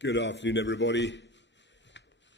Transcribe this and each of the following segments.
Good afternoon, everybody.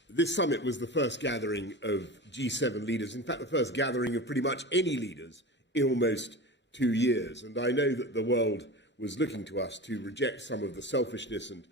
This summit was the first gathering of G7 leaders, in fact, the first gathering of pretty much any leaders in almost 2 years. And I know that the world was looking to us to reject some of the selfishness and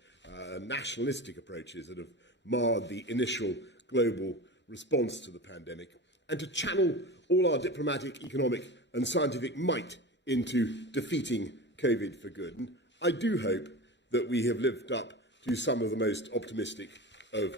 nationalistic approaches that have marred the initial global response to the pandemic, and to channel all our diplomatic, economic and scientific might into defeating COVID for good. And I do hope that we have lived up to some of the most optimistic of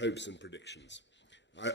hopes and predictions.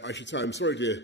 I should say I'm sorry to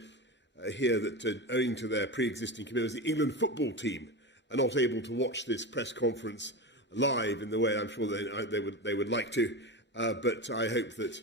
hear that owing to their pre-existing commitments, the England football team are not able to watch this press conference live in the way I'm sure they would like to, but I hope that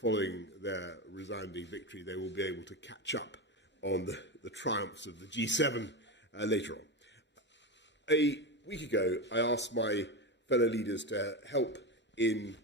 following their resounding victory they will be able to catch up on the triumphs of the G7 later on. A week ago I asked my fellow leaders to help in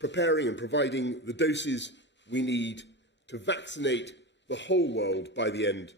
preparing and providing the doses we need to vaccinate the whole world by the end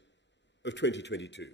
of 2022.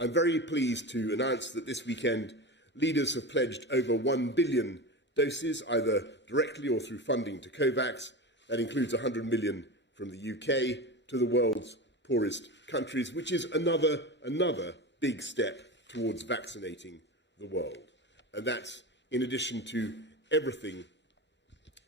I'm very pleased to announce that this weekend leaders have pledged over 1 billion doses, either directly or through funding to COVAX. That includes 100 million from the UK to the world's poorest countries, which is another big step towards vaccinating the world. And that's in addition to everything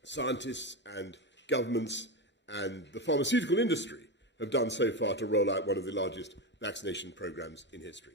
scientists and governments and the pharmaceutical industry have done so far to roll out one of the largest vaccination programs in history.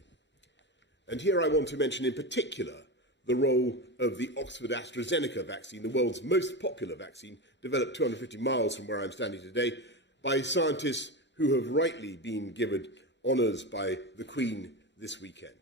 And here I want to mention in particular the role of the Oxford AstraZeneca vaccine, the world's most popular vaccine, developed 250 miles from where I'm standing today, by scientists who have rightly been given honours by the Queen this weekend.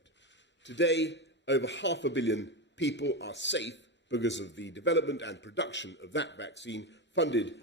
Today, over 500 million people are safe because of the development and production of that vaccine, funded,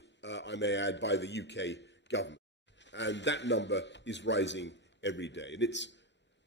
I may add, by the UK government. And that number is rising every day. And it's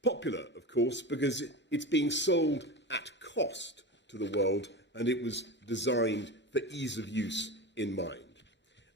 popular, of course, because it's being sold at cost to the world, and it was designed for ease of use in mind.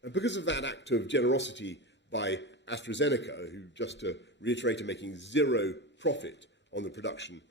And because of that act of generosity by AstraZeneca, who, just to reiterate, are making zero profit on the production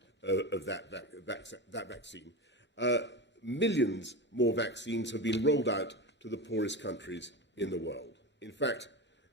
of that vaccine, millions more vaccines have been rolled out to the poorest countries in the world. In fact,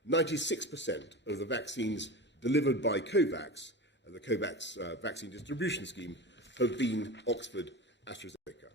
96% of the vaccines delivered by COVAX, the COVAX vaccine distribution scheme, have been Oxford AstraZeneca.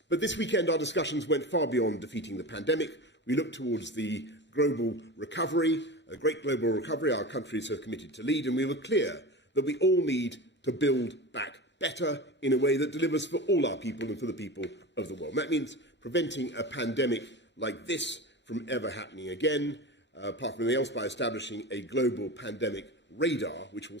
But this weekend our discussions went far beyond defeating the pandemic. We looked towards the global recovery, a great global recovery our countries have committed to lead, and we were clear that we all need to build back better in a way that delivers for all our people and for the people of the world. And that means preventing a pandemic like this from ever happening again, apart from anything else, by establishing a global pandemic radar which will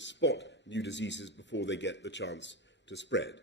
spot new diseases before they get the chance to spread.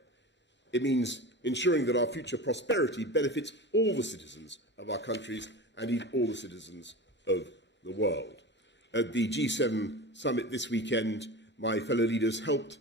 It means ensuring that our future prosperity benefits all the citizens of our countries and indeed all the citizens of the world. At the G7 summit this weekend, my fellow leaders helped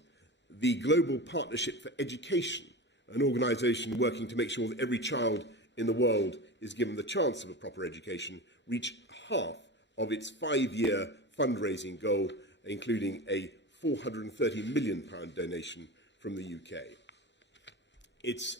the Global Partnership for Education, an organisation working to make sure that every child in the world is given the chance of a proper education, reach half of its 5-year fundraising goal, including a £430 million donation from the UK. It's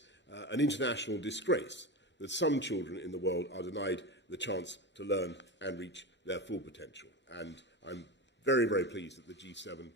an international disgrace that some children in the world are denied the chance to learn and reach their full potential. And I'm very, very pleased that the G7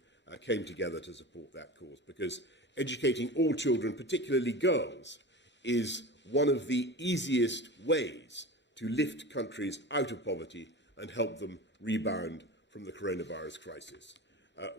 came together to support that cause, because educating all children, particularly girls, is one of the easiest ways to lift countries out of poverty and help them rebound from the coronavirus crisis.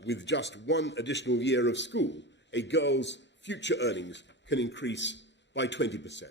With just one additional year of school, a girl's future earnings can increase by 20%.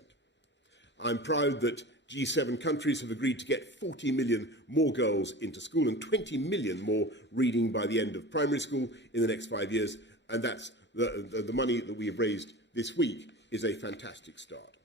I'm proud that G7 countries have agreed to get 40 million more girls into school and 20 million more reading by the end of primary school in the next 5 years, and that's the money that we have raised this week is a fantastic start.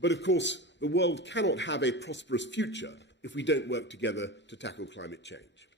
But of course, the world cannot have a prosperous future if we don't work together to tackle climate change.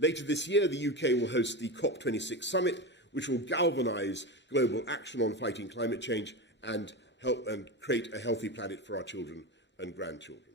Later this year, the UK will host the COP26 summit, which will galvanise global action on fighting climate change and help and create a healthy planet for our children and grandchildren.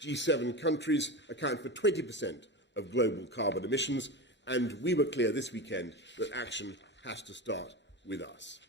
G7 countries account for 20% of global carbon emissions, and we were clear this weekend that action has to start with us.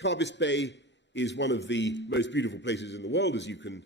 Carbis Bay is one of the most beautiful places in the world, as you can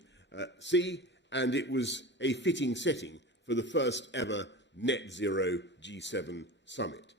see, and it was a fitting setting for the first ever net zero G7 summit.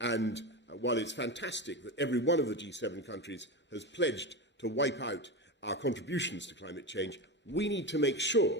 And while it's fantastic that every one of the G7 countries has pledged to wipe out our contributions to climate change, we need to make sure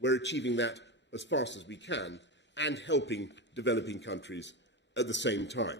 we're achieving that as fast as we can and helping developing countries at the same time.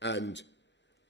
And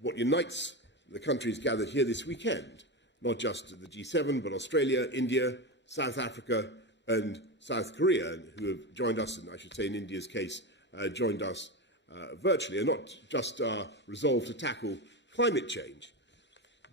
what unites the countries gathered here this weekend, not just the G7, but Australia, India, South Africa and South Korea, who have joined us, and I should say in India's case, joined us virtually, are not just our resolve to tackle climate change,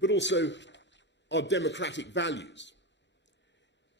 but also our democratic values.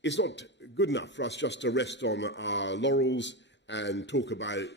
It's not good enough for us just to rest on our laurels and talk about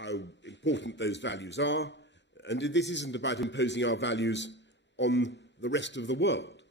how important those values are. And this isn't about imposing our values on the rest of the world.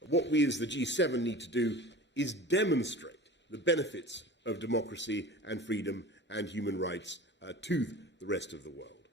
What we as the G7 need to do is demonstrate the benefits of democracy and freedom and human rights to the rest of the world.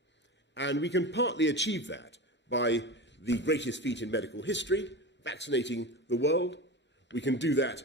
And we can partly achieve that by the greatest feat in medical history, vaccinating the world. We can do that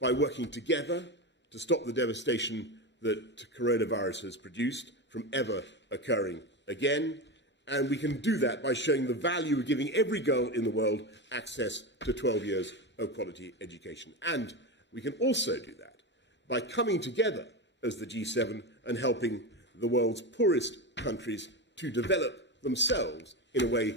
by working together to stop the devastation that coronavirus has produced from ever occurring again. And we can do that by showing the value of giving every girl in the world access to 12 years of quality education. And we can also do that by coming together as the G7 and helping the world's poorest countries to develop themselves in a way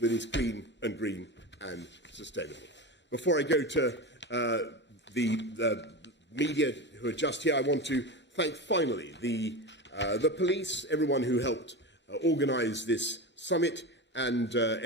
that is clean and green and sustainable. Before I go to the media who are just here, I want to thank finally the police, everyone who helped organise this summit, and I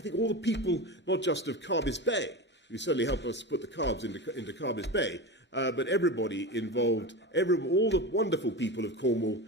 think all the people, not just of Carbis Bay, who certainly helped us put the carbs into Carbis Bay, but everybody involved, all the wonderful people of Cornwall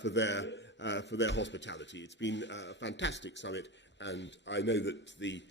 for their hospitality. It's been a fantastic summit, and I know that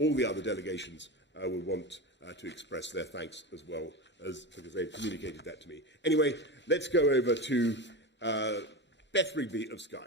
all the other delegations will want to express their thanks as well, because they've communicated that to me. Anyway, let's go over to Beth Rigby of Sky.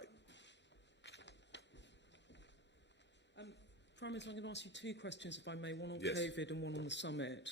Prime Minister, I'm going to ask you two questions, if I may, one on Yes. COVID and one on the summit.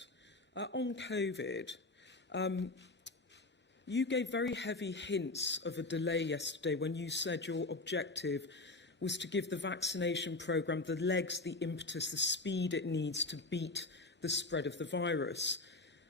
On COVID, you gave very heavy hints of a delay yesterday when you said your objective was to give the vaccination programme the legs, the impetus, the speed it needs to beat the spread of the virus.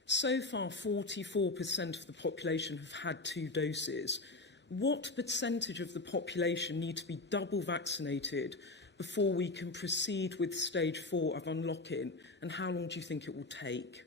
So far, 44% of the population have had 2 doses. What percentage of the population need to be double vaccinated before we can proceed with stage 4 of unlocking, and how long do you think it will take?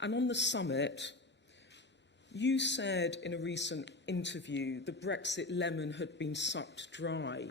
And on the summit, you said in a recent interview the Brexit lemon had been sucked dry,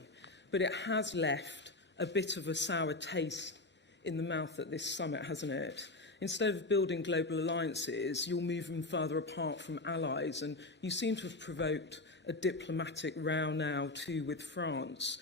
but it has left a bit of a sour taste in the mouth at this summit, hasn't it? Instead of building global alliances, you're moving further apart from allies, and you seem to have provoked a diplomatic row now too with France.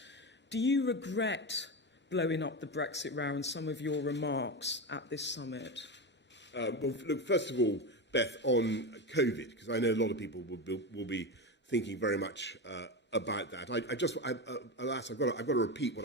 Do you regret blowing up the Brexit row in some of your remarks at this summit? Well, look, first of all, Beth, on COVID, because I know a lot of people will be thinking very much about that. Alas, I've got to repeat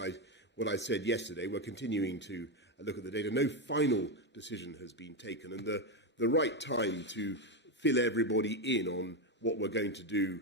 what I said yesterday. We're continuing to look at the data. No final decision has been taken, and the right time to fill everybody in on what we're going to do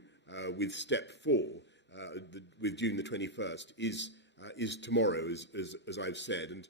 with step 4, with June the 21st, is tomorrow, as I've said, and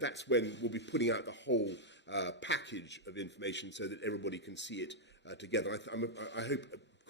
that's when we'll be putting out the whole package of information so that everybody can see it together. I hope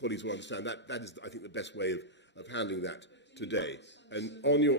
colleagues will understand that is, I think, the best way of handling that today. And on your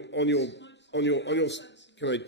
can I?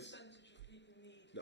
No,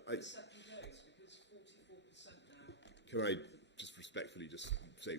can I just respectfully just say,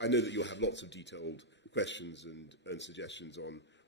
I know that you'll have lots of detailed questions and suggestions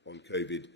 on COVID.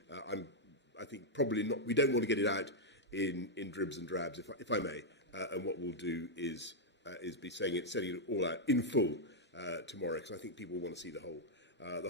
I think probably not. We don't want to get it out in dribs and drabs, if I may. And what we'll do is be setting it all out in full tomorrow, because I think people want to see the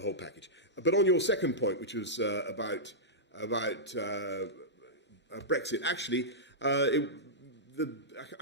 whole package. But on your second point, which was about Brexit, actually, I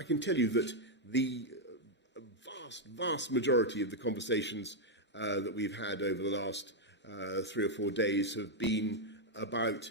can tell you that the vast majority of the conversations that we've had over the last 3 or 4 days have been about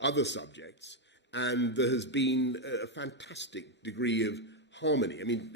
other subjects, and there has been a fantastic degree of harmony. I mean,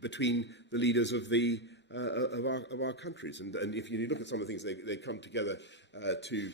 between the leaders of of our countries, and if you look at some of the things they come together to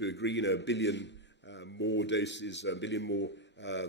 agree, a billion more doses, a billion more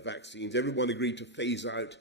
vaccines. Everyone agreed to phase out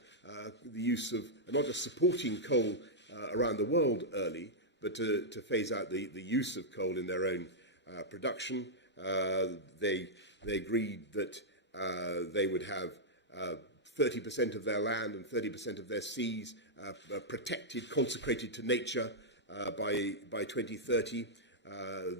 the use of not just supporting coal around the world early, but to phase out the use of coal in their own production. They agreed that they would have 30% of their land and 30% of their seas protected, consecrated to nature by 2030,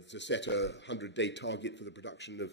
to set a 100-day target for the production of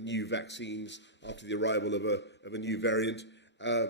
new vaccines after the arrival of a new variant, a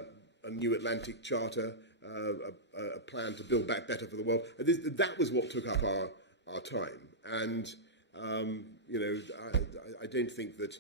new Atlantic Charter, a plan to build back better for the world. And that was what took up our time. And, I don't think that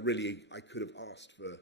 really I could have asked for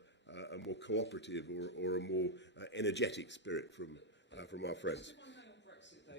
a more cooperative or a more energetic spirit from our friends.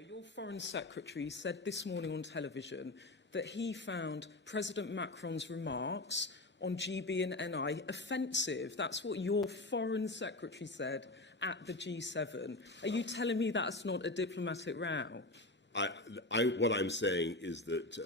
Your Foreign Secretary said this morning on television that he found President Macron's remarks on GB and NI offensive. That's what your Foreign Secretary said at the G7. Are you telling me that's not a diplomatic row? What I'm saying is that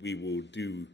we will do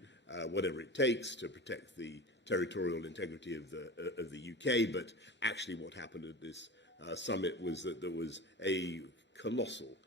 whatever it takes to protect the territorial integrity of the UK, but actually what happened at this summit was that there was a colossal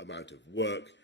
amount of work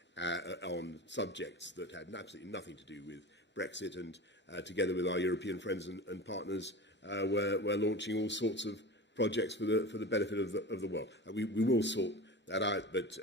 on subjects that had absolutely nothing to do with Brexit, and together with our European friends and partners, we're launching all sorts of projects for the benefit of the world. We will sort that out, but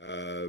I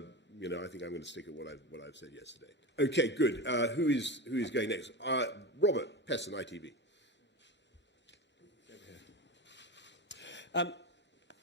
think I'm going to stick at what I've said yesterday. Okay, good. Who is going next? Robert Pesson, ITV.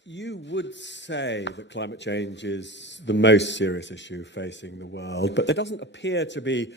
You would say that climate change is the most serious issue facing the world, but there doesn't appear to be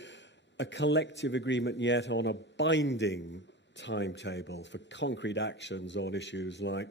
a collective agreement yet on a binding timetable for concrete actions on issues like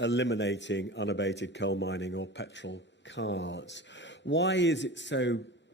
eliminating unabated coal mining or petrol cars. Why is it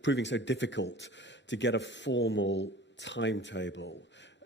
proving so difficult to get a formal timetable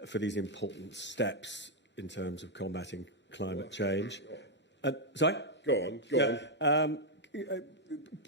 for these important steps in terms of combating climate change? Sorry? Go on.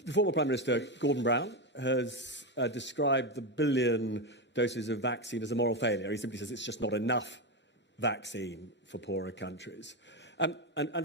The former Prime Minister, Gordon Brown, has described the billion doses of vaccine as a moral failure. He simply says it's just not enough vaccine for poorer countries. And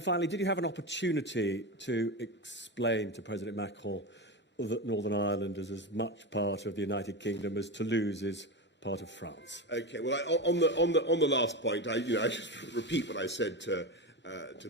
finally, did you have an opportunity to explain to President Macron that Northern Ireland is as much part of the United Kingdom as Toulouse is part of France? Okay. Well, on the last point, I just repeat what I said to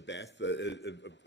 Beth.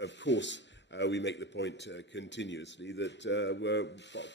Of course, we make the point continuously that we're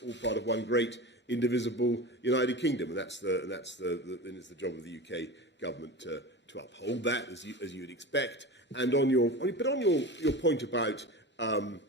all part of one great, indivisible United Kingdom, and it's the job of the UK government to uphold that, as you'd expect. And on your point about the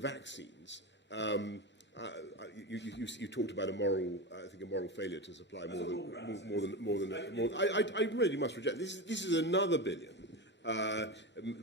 vaccines. You talked about a moral failure to supply more than. I really must reject this. This is another billion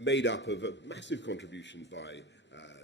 made up of a massive contribution by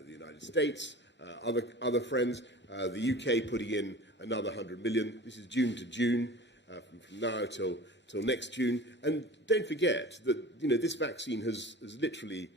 the United States, other friends, the UK putting in another 100 million. This is June to June, from now till next June. And don't forget that this vaccine has literally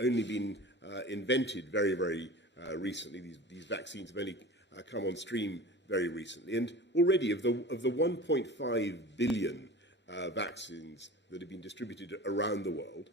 only been invented very, very recently. These vaccines have only come on stream very recently, and already of the 1.5 billion vaccines that have been distributed around the world,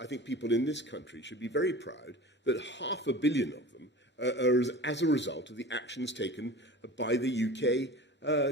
I think people in this country should be very proud that 500 million of them are as a result of the actions taken by the UK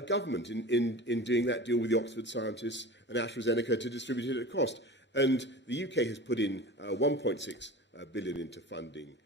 government in doing that deal with the Oxford scientists and AstraZeneca to distribute it at cost. And the UK has put in 1.6 billion into funding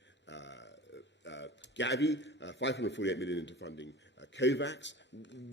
Gavi, 548 million into funding COVAX.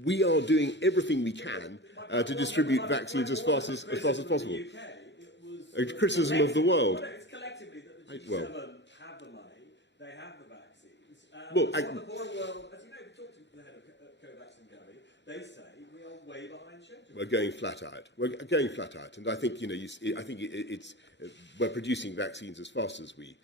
We are doing everything we can to distribute vaccines as fast as possible. A criticism of the world. It's collectively that the G7 have the money, they have the vaccines. Well, the poorer world, as you know, we talked to the head of COVAX and Gavi, they say we are way behind schedule. We're going flat out, and I think we're producing vaccines as fast as we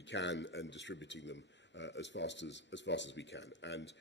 can and distributing them as fast as we can. And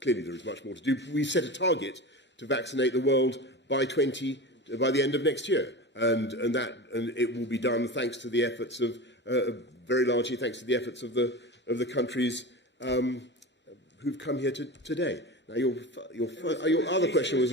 clearly there is much more to do. We set a target to vaccinate the world by the end of next year, and it will be done thanks to the efforts of very largely thanks to the efforts of the countries who've come here today. Now, your other question was.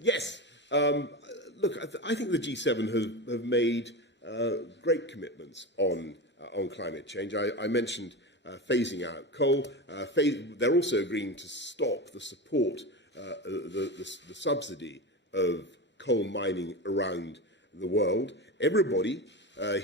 Yes. Look, I think the G7 have made great commitments on climate change. I mentioned phasing out coal. They're also agreeing to stop the support, the subsidy of coal mining around the world. Everybody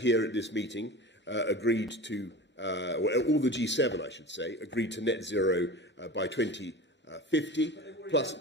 here at this meeting agreed to, all the G7, I should say, agreed to net zero by 2050, plus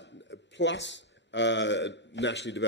nationally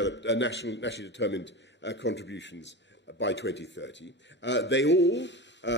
determined contributions by 2030. They all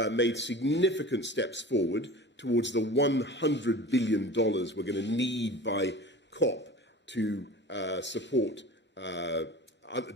made significant steps forward towards the $100 billion we're going to need by COP to support the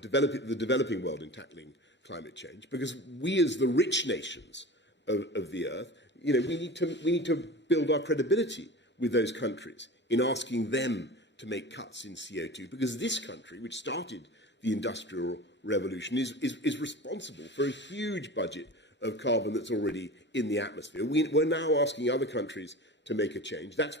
developing world in tackling climate change. Because we, as the rich nations of the earth, we need to build our credibility with those countries in asking them to make cuts in CO2, because this country, which started the Industrial Revolution, is responsible for a huge budget of carbon that's already in the atmosphere. We're now asking other countries to make a change. That's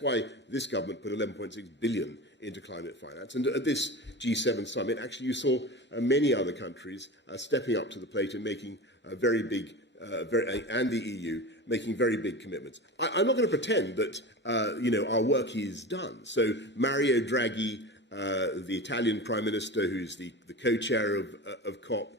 why this government put 11.6 billion into climate finance. And at this G7 summit, actually, you saw many other countries stepping up to the plate and making very big, and the EU making very big commitments. I'm not going to pretend that our work is done. So Mario Draghi, the Italian Prime Minister, who's the co-chair of COP,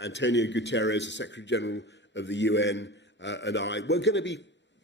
Antonio Guterres, the Secretary General of the UN, and we're going to be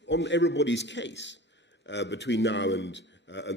on everybody's case between now and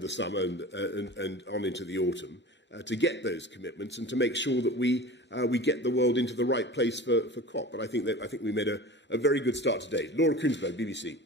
the summer and on into the autumn to get those commitments and to make sure that we get the world into the right place for COP. But I think we made a very good start today. Laura Koonsberg, BBC.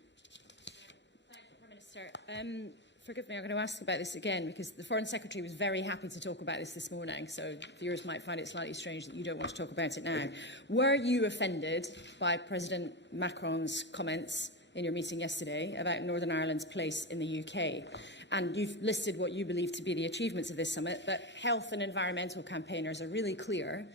Thank you, Prime Minister. Forgive me, I'm going to ask about this again because the Foreign Secretary was very happy to talk about this morning, so viewers might find it slightly strange that you don't want to talk about it now. Were you offended by President Macron's comments in your meeting yesterday about Northern Ireland's place in the UK? And you've listed what you believe to be the achievements of this summit, but health and environmental campaigners are really clear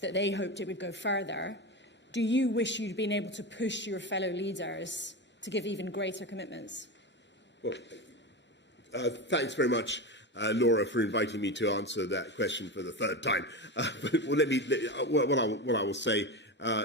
that they hoped it would go further. Do you wish you'd been able to push your fellow leaders to give even greater commitments? Well, thanks very much, Laura, for inviting me to answer that question for the third time. What I will say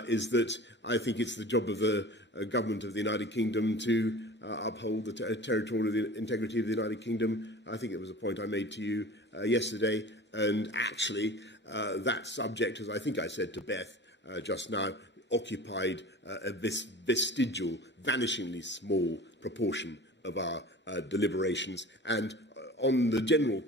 is that I think it's the job of the government of the United Kingdom to uphold the territorial integrity of the United Kingdom. I think it was a point I made to you yesterday, and actually that subject, as I think I said to Beth just now, occupied a vestigial, vanishingly small proportion of our deliberations. And on the general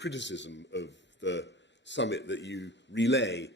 criticism of the summit that you relay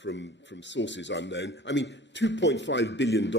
from sources unknown, I mean, $2.5 billion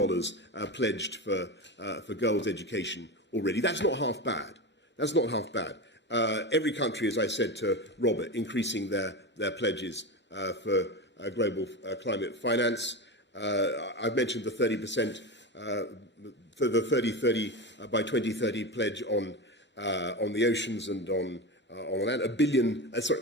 pledged for girls' education already. That's not half bad. That's not half bad. Every country, as I said to Robert, increasing their pledges for global climate finance. I've mentioned the 30%, the 30 by 2030 pledge on the oceans and on land.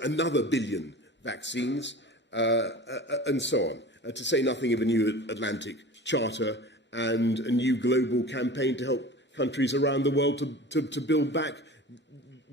Another billion vaccines, and so on. To say nothing of a new Atlantic Charter and a new global campaign to help countries around the world to build back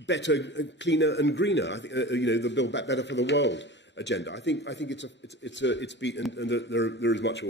better, cleaner, and greener. I think the Build Back Better for the World agenda. I think it's been, and there is much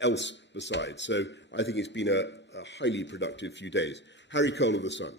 else besides. So I think it's been a highly productive few days. Harry Cole of The Sun.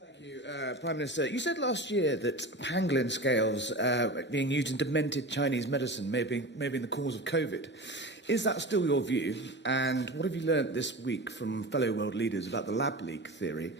Thank you, Prime Minister. You said last year that pangolin scales being used in demented Chinese medicine may be the cause of COVID. Is that still your view? And what have you learnt this week from fellow world leaders about the lab leak theory?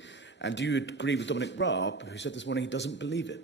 And do you agree with Dominic Raab, who said this morning he doesn't believe it?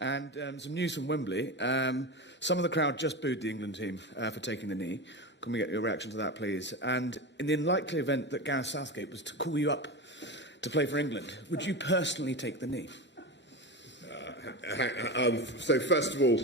And some news from Wembley. Some of the crowd just booed the England team for taking the knee. Can we get your reaction to that, please? And in the unlikely event that Gareth Southgate was to call you up to play for England, would you personally take the knee? So first of all,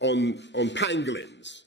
on pangolins,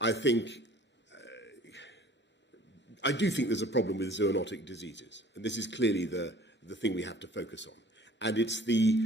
I think I do think there's a problem with zoonotic diseases, and this is clearly the thing we have to focus on. And it's the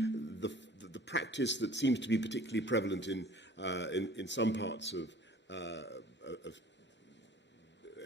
practice that seems to be particularly prevalent in some parts of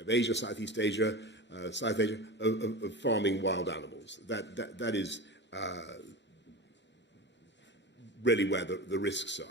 Asia, Southeast Asia, South Asia, of farming wild animals. That is really where the risks are.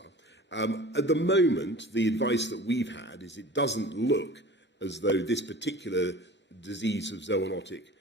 At the moment, the advice that we've had is it doesn't look as though this particular disease of zoonotic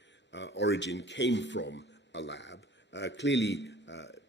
origin came from a lab. Clearly,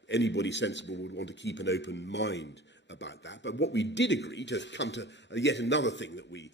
anybody sensible would want to keep an open mind about that. But what we did agree, to come to yet another thing that we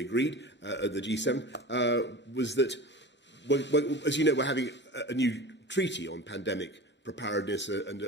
agreed at the G7, was that, well, as you know, we're having a new treaty on pandemic preparedness and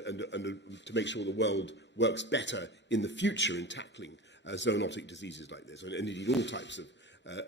to make sure the world works better in the future in tackling zoonotic diseases like this, and indeed all types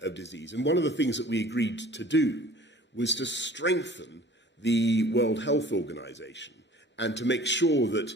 of disease. And one of the things that we agreed to do was to strengthen the World Health Organization and to make sure that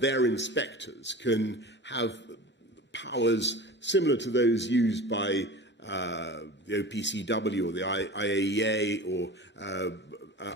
their inspectors can have powers similar to those used by the OPCW or the IAEA or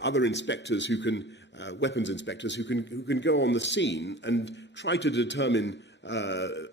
other inspectors who can, weapons inspectors who can go on the scene and try to determine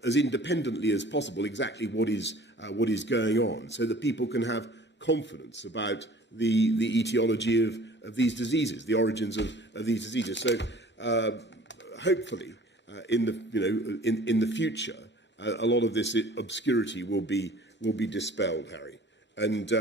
as independently as possible exactly what is going on, so that people can have confidence about the etiology of these diseases, the origins of these diseases. So hopefully, in the future, a lot of this obscurity will be dispelled, Harry. And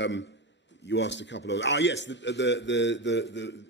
you asked a couple of yes,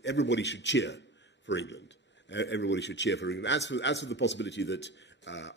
everybody should cheer for England. Everybody should cheer for England. As for the possibility that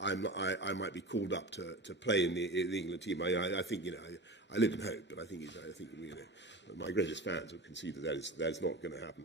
I might be called up to play in the England team, I think I live in hope, but I think my greatest fans would concede that is not going to happen.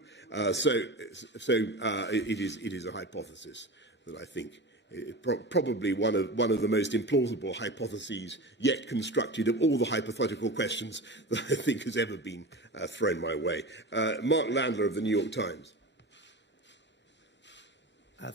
So it is a hypothesis that I think probably one of the most implausible hypotheses yet constructed of all the hypothetical questions that I think has ever been thrown my way. Mark Landler of the New York Times.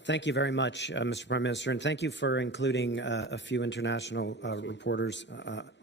Thank you very much, Mr. Prime Minister, and thank you for including a few international reporters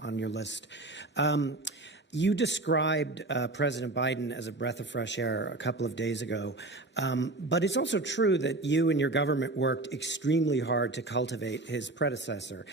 on your list. You described President Biden as a breath of fresh air a couple of days ago, but it's also true that you and your government worked extremely hard to cultivate his predecessor.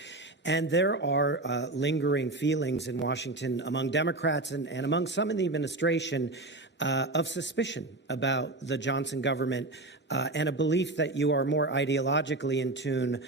And there are lingering feelings in Washington among Democrats and among some in the administration of suspicion about the Johnson government and a belief that you are more ideologically in tune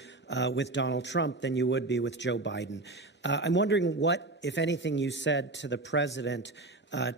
with Donald Trump than you would be with Joe Biden. I'm wondering what, if anything, you said to the president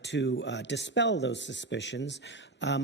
to dispel those suspicions,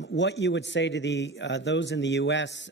what you would say to those in the U.S.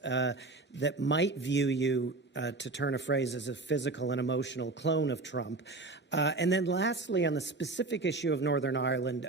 That might view you, to turn a phrase, as a physical and emotional clone of Trump. And then lastly, on the specific issue of Northern Ireland,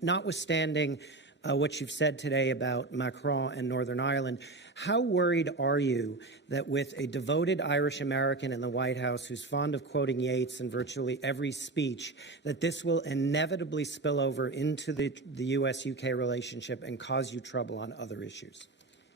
notwithstanding what you've said today about Macron and Northern Ireland, how worried are you that with a devoted Irish American in the White House who's fond of quoting Yeats in virtually every speech, that this will inevitably spill over into the U.S.-UK relationship and cause you trouble on other issues?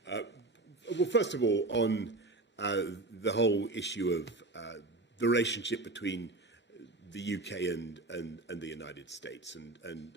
Well, first of all, on the whole issue of the relationship between the UK and the United States and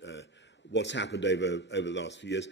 what's happened over the last few years,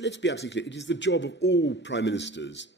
let's be absolutely clear. It is the job of all prime ministers,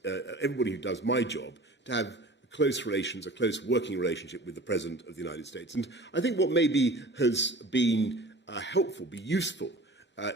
everybody who does my job, to have close relations, a close working relationship with the President of the United States. And I think what maybe has been helpful, be useful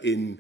in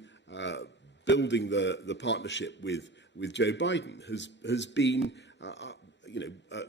building the partnership with Joe Biden has been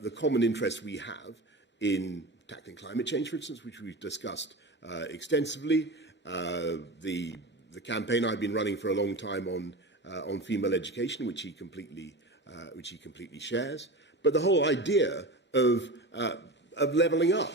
the common interest we have in tackling climate change, for instance, which we've discussed extensively. The campaign I've been running for a long time on female education, which he completely shares. But the whole idea of levelling up,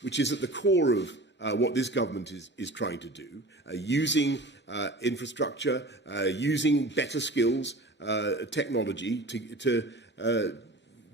which is at the core of what this government is trying to do, using infrastructure, using better skills, technology to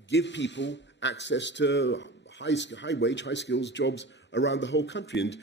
give people access to high wage, high skills jobs around the whole country. And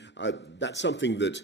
that's something that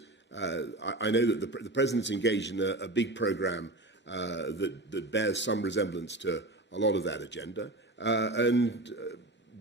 I know that the President's engaged in a big program that bears some resemblance to a lot of that agenda. And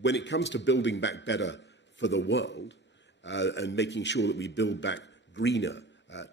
when it comes to building back better for the world and making sure that we build back greener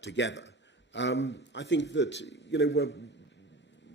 together, I think that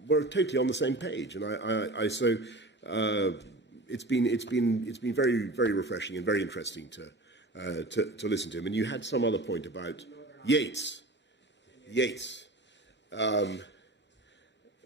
we're totally on the same page, and it's been very, very refreshing and very interesting to listen to him. And you had some other point about Yates.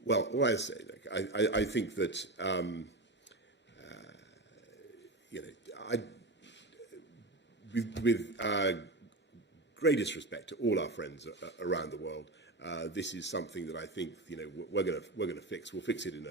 Well, all I say, I think that with greatest respect to all our friends around the world, this is something that I think we're going to fix. We'll fix it in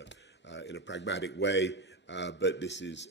a pragmatic way, but this is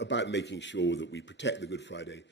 about making sure that we protect the Good Friday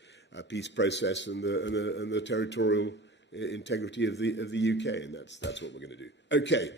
peace process and the territorial integrity of the UK, and that's what we're going to do. Okay,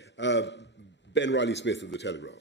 Ben Riley-Smith of the Telegraph.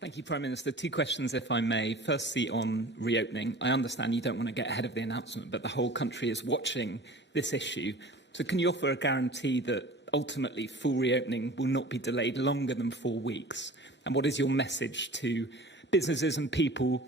Thank you, Prime Minister. 2 questions, if I may. Firstly, on reopening. I understand you don't want to get ahead of the announcement, but the whole country is watching this issue. So can you offer a guarantee that ultimately full reopening will not be delayed longer than 4 weeks? And what is your message to businesses and people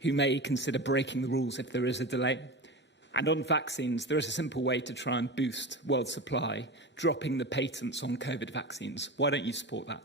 who may consider breaking the rules if there is a delay? And on vaccines, there is a simple way to try and boost world supply, dropping the patents on COVID vaccines. Why don't you support that?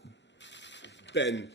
Ben,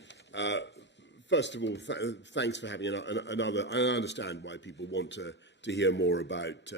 first of all, thanks for having another. I understand why people want to hear more about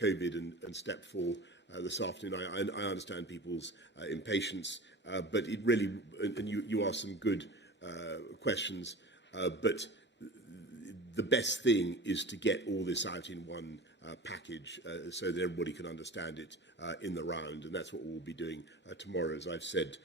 COVID and Step 4 this afternoon. I understand people's impatience, but it really, and you asked some good questions, but the best thing is to get all this out in one package so that everybody can understand it in the round, and that's what we'll be doing tomorrow, as I've said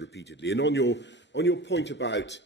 repeatedly. And on your point about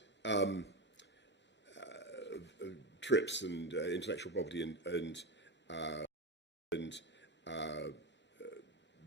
TRIPS and intellectual property and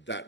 that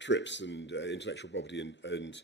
TRIPS and intellectual property and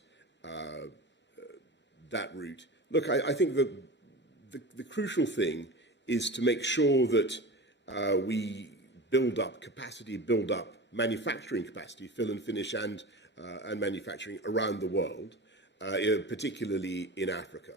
that route. Look, I think the crucial thing is to make sure that we build up capacity, build up manufacturing capacity, fill and finish and manufacturing around the world, particularly in Africa.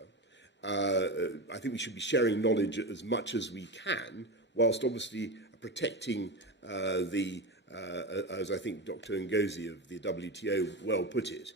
I think we should be sharing knowledge as much as we can, whilst obviously protecting as I think Dr. Ngozi of the WTO well put it,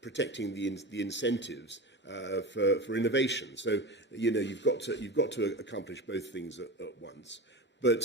protecting the incentives for innovation. So you've got to accomplish both things at once. But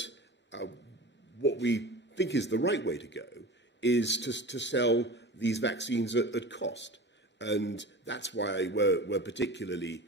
what we think is the right way to go is to sell these vaccines at cost, and that's why we're particularly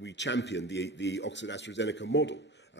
we champion the Oxford-AstraZeneca model.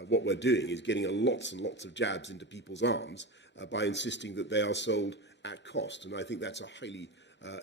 What we're doing is getting lots and lots of jabs into people's arms by insisting that they are sold at cost, and I think that's a highly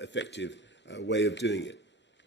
effective way of doing it.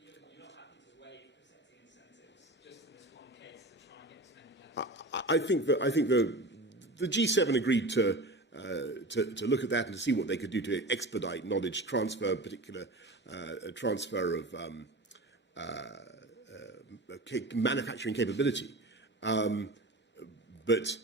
You're not happy to waive protecting incentives just in this one case to try and get as many jabs? I think the G7 agreed to look at that and to see what they could do to expedite knowledge transfer, particular transfer of manufacturing capability. But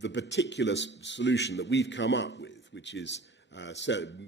the particular solution that we've come up with, which is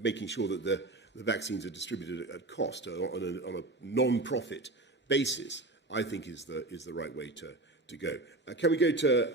making sure that the vaccines are distributed at cost on a non-profit basis, I think is the right way to go. Can we go to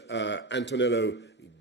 Antonello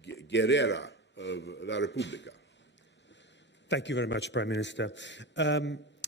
Guerrera of La Repubblica? Thank you very much, Prime Minister.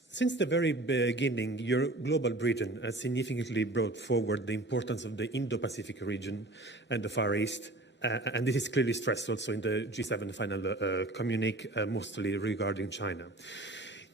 Since the very beginning, your global Britain has significantly brought forward the importance of the Indo-Pacific region and the Far East, and this is clearly stressed also in the G7 final communique, mostly regarding China.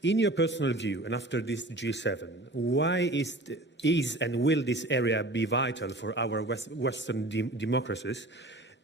In your personal view, and after this G7, why is and will this area be vital for our Western democracies?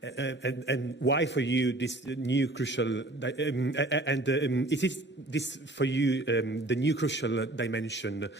And why for you this new crucial is this for you the new crucial dimension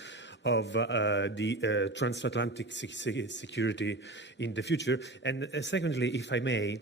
of the transatlantic security in the future? And secondly, if I may,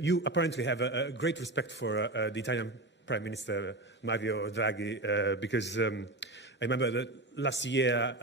you apparently have a great respect for the Italian Prime Minister Mario Draghi because I remember that last year,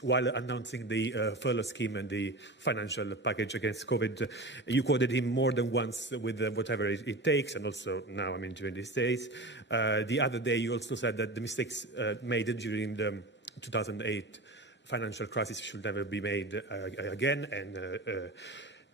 while announcing the furlough scheme and the financial package against COVID, you quoted him more than once with whatever it takes, and also now, during these days. The other day, you also said that the mistakes made during the 2008 financial crisis should never be made again, and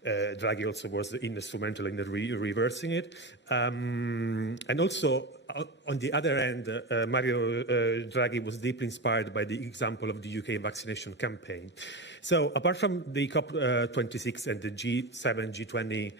Draghi also was instrumental in reversing it. And also, on the other hand, Mario Draghi was deeply inspired by the example of the UK vaccination campaign. So apart from the COP26 and the G7, G20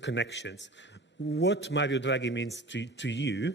connections, what Mario Draghi means to you,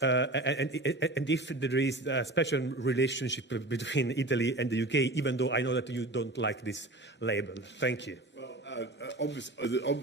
and if there is a special relationship between Italy and the UK, even though I know that you don't like this label. Thank you.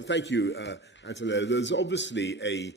Thank you, Antonello. There's obviously a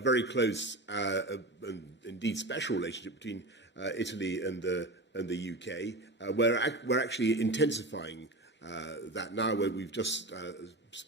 very close and indeed special relationship between Italy and the UK. We're actually intensifying that now, where we've just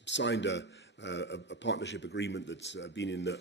signed a partnership agreement that's been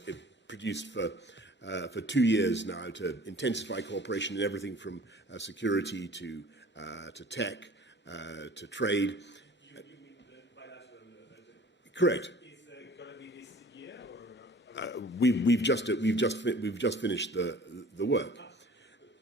produced for 2 years now to intensify cooperation in everything from security to tech to trade. Correct. Is it going to be this year, or we've just finished the work,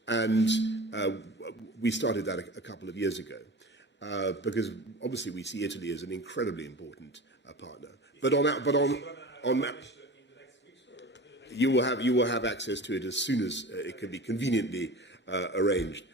and we started that a couple of years ago because obviously we see Italy as an incredibly important partner. But on that, you will have access to it as soon as it can be conveniently arranged,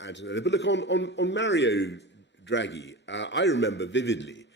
Antonello. But look, on Mario Draghi, I remember vividly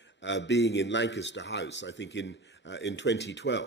being in Lancaster House, I think in 2012,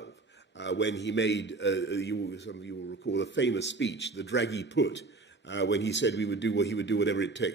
when he made, some of you will recall, the famous speech, the Draghi put, when he said he would do whatever it took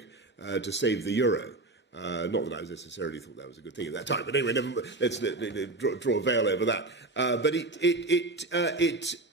to save the euro. Not that I necessarily thought that was a good thing at that time, but anyway, let's draw a veil over that. But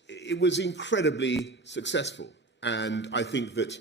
it was incredibly successful, and I think that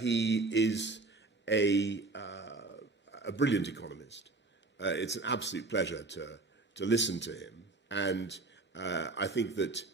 he is a brilliant economist. It's an absolute pleasure to listen to him, and I think that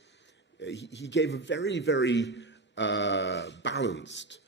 he gave a very, very balanced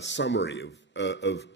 summary of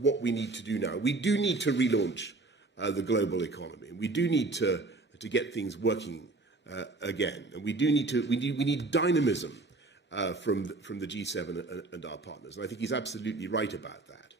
what we need to do now. We do need to relaunch the global economy. We do need to get things working again, and we need dynamism from the G7 and our partners. And I think he's absolutely right about that.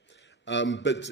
But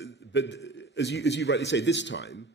as you rightly say, this time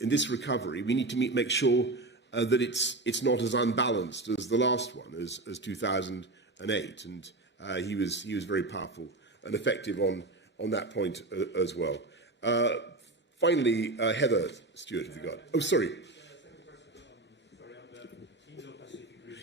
in this recovery, we need to make sure that it's not as unbalanced as the last one, as 2008, and he was very powerful and effective on that point as well. Finally, Heather Stewart, have you got? Oh, sorry.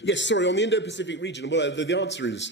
Yes, sorry. On the Indo-Pacific region, well, the answer is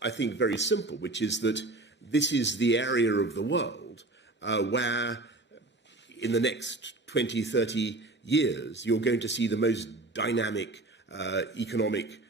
I think very simple, which is that this is the area of the world where, in the next 20, 30 years, you're going to see the most dynamic economic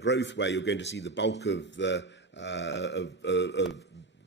growth, where you're going to see the bulk of the of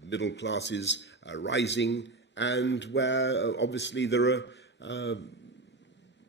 middle classes rising, and where obviously there are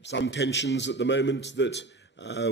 some tensions at the moment that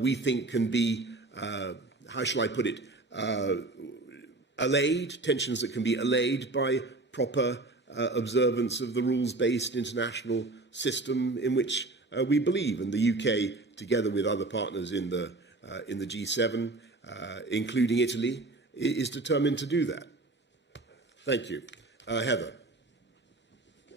we think can be, how shall I put it, allayed, tensions that can be allayed by proper observance of the rules-based international system in which we believe. And the UK, together with other partners in the G7, including Italy, is determined to do that. Thank you. Heather.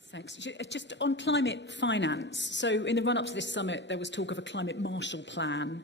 Thanks. Just on climate finance, so in the run-up to this summit, there was talk of a climate Marshall Plan.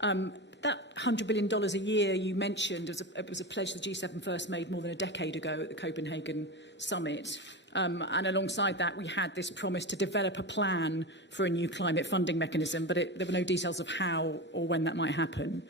That $100 billion a year you mentioned was a pledge the G7 first made more than a decade ago at the Copenhagen summit. And alongside that, we had this promise to develop a plan for a new climate funding mechanism, but there were no details of how or when that might happen.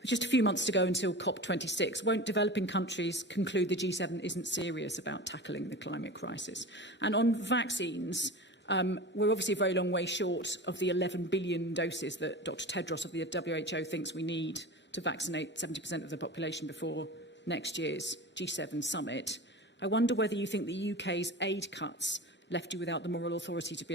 With just a few months to go until COP26, won't developing countries conclude the G7 isn't serious about tackling the climate crisis? And on vaccines, we're obviously a very long way short of the 11 billion doses that Dr. Tedros of the WHO thinks we need to vaccinate 70% of the population before next year's G7 summit. I wonder whether you think the UK's aid cuts left you without the moral authority to be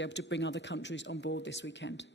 able to bring other countries on board this weekend.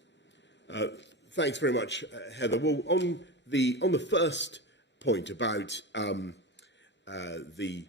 Thanks very much, Heather. Well, on the first point about the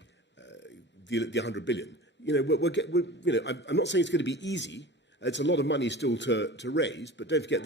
100 billion, I'm not saying it's going to be easy. It's a lot of money still to raise, but don't forget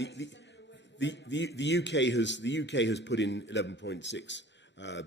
the UK has put in 11.6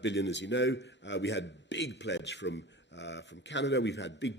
billion, as you know. We had big pledge from Canada. We've had big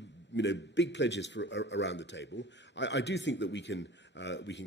big pledges around the table. I do think that we can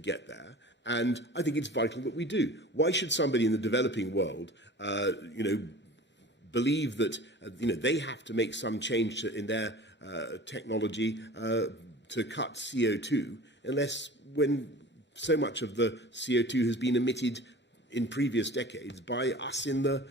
get there, and I think it's vital that we do. Why should somebody in the developing world, believe that they have to make some change in their technology to cut CO2, unless when so much of the CO2 has been emitted in previous decades by us in the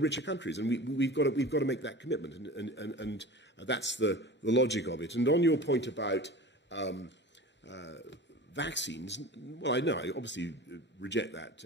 richer countries, and we've got to make that commitment, and that's the logic of it. And on your point about vaccines, well, I obviously reject that,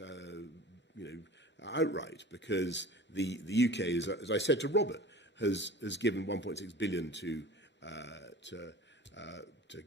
outright, because the UK, as I said to Robert, has given 1.6 billion to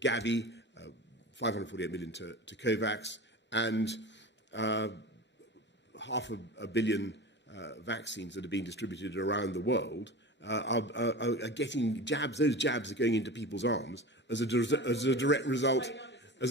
Gavi, 548 million to COVAX, and $500 million vaccines that are being distributed around the world are getting jabs. Those jabs are going into people's arms as a direct result. I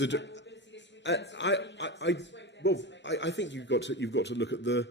think you've got to look at the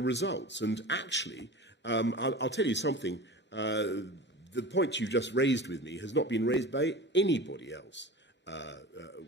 results. And actually, I'll tell you something. The point you just raised with me has not been raised by anybody else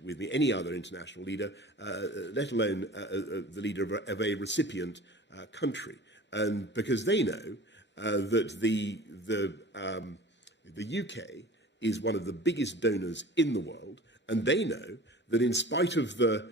with me, any other international leader, let alone the leader of a recipient country, and because they know that the UK is one of the biggest donors in the world, and they know that in spite of the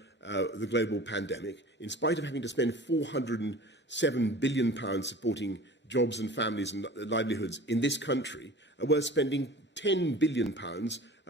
global pandemic, in spite of having to spend £407 billion supporting jobs and families and livelihoods in this country, we're spending £10 billion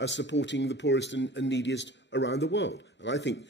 supporting the poorest and neediest around the world. And I think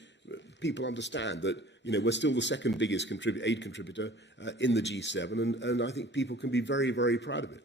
people understand that we're still the second biggest aid contributor in the G7, and I think people can be very, very proud of it.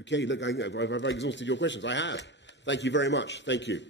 Okay, look, I've exhausted your questions. I have. Thank you very much. Thank you.